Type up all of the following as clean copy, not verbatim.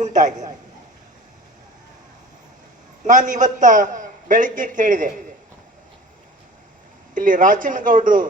ಉಂಟಾಗಿದೆ. ನಾನು ಇವತ್ತ ಬೆಳಿಗ್ಗೆ ಕೇಳಿದೆ, ಇಲ್ಲಿ ರಾಜನಗೌಡರು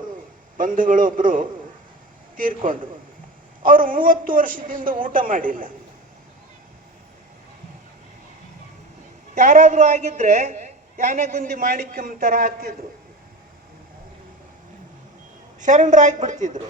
ಬಂಧುಗಳು ಒಬ್ರು ತೀರ್ಕೊಂಡ್ರು. ಅವರು 30 ವರ್ಷದಿಂದ ಊಟ ಮಾಡಿಲ್ಲ. ಯಾರಾದ್ರೂ ಆಗಿದ್ರೆ ಯಾನೆಗುಂದಿ ಮಾಣಿಕ್ಯಂ ತರ ಆಗ್ತಿದ್ರು, ಶರಣರಾಗ್ಬಿಡ್ತಿದ್ರು,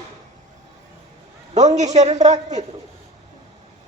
ಡೊಂಗಿ ಶರಣರಾಗ್ತಿದ್ರು.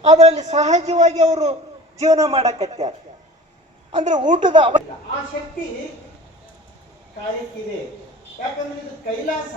ಅದರಲ್ಲಿ ಸಹಜವಾಗಿ ಅವರು ಜೀವನ ಮಾಡಕತ್ಯಾರ. ಅಂದ್ರೆ ಊಟದ ಆ ಶಕ್ತಿ ಕಾಯಕ್ಕಿದೆ. ಯಾಕಂದ್ರೆ ಇದು ಕೈಲಾಸ.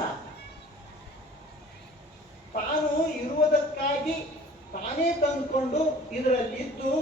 ತಾನು ಇರುವುದಕ್ಕಾಗಿ ತಾನೇ ತಂದುಕೊಂಡು ಇದರಲ್ಲಿದ್ದು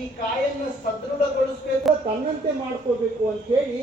ಈ ಕಾಯನ್ನು ಸದೃಢಗೊಳಿಸ್ಬೇಕು, ತನ್ನಂತೆ ಮಾಡ್ಕೋಬೇಕು ಅಂತ ಹೇಳಿ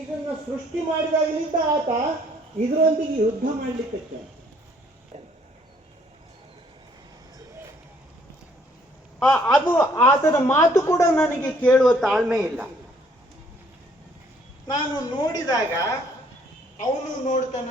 ಇದನ್ನ ಸೃಷ್ಟಿ ಮಾಡಿದಾಗಲಿದ್ದ ಆತ ಇದರೊಂದಿಗೆ ಯುದ್ಧ ಮಾಡ್ಲಿಕ್ಕೆ. ಅದು ಅದರ ಮಾತು ಕೂಡ ನನಗೆ ಕೇಳುವ ತಾಳ್ಮೆ ಇಲ್ಲ. ನಾನು ನೋಡಿದಾಗ ಅವನು ನೋಡ್ತಾನ,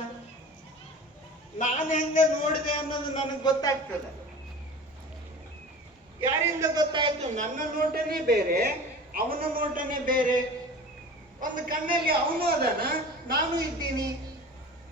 ನಾನು ಹೆಂಗ ನೋಡಿದೆ ಅನ್ನೋದು ನನಗೆ ಗೊತ್ತಾಗ್ತದೆ. ಯಾರಿಂದ ಗೊತ್ತಾಯ್ತು? ನನ್ನ ನೋಟನೇ ಬೇರೆ, ಅವನ ನೋಟನೇ ಬೇರೆ. ಒಂದು ಕಣ್ಣಲ್ಲಿ ಅವನು ಅದನ, ನಾನು ಇದ್ದೀನಿ.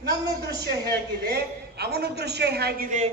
ನನ್ನ ದೃಶ್ಯ ಹೇಗಿದೆ, ಅವನ ದೃಶ್ಯ ಹೇಗಿದೆ?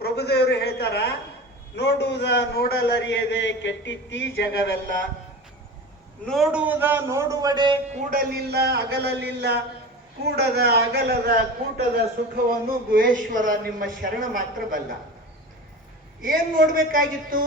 ಪ್ರಭುದೇವರು ಹೇಳ್ತಾರ, ನೋಡುವುದ ನೋಡಲರಿಯದೆ ಕೆಟ್ಟಿತ್ತಿ ಜಗವೆಲ್ಲ, ನೋಡುವುದ ನೋಡುವಡೆ ಕೂಡಲಿಲ್ಲ ಅಗಲಲಿಲ್ಲ, ಕೂಡದ ಅಗಲದ ಕೂಟದ ಸುಖವನ್ನು ಗುಹೇಶ್ವರ ನಿಮ್ಮ ಶರಣ ಮಾತ್ರ ಬಲ್ಲ. ಏನ್ ನೋಡ್ಬೇಕಾಗಿತ್ತು?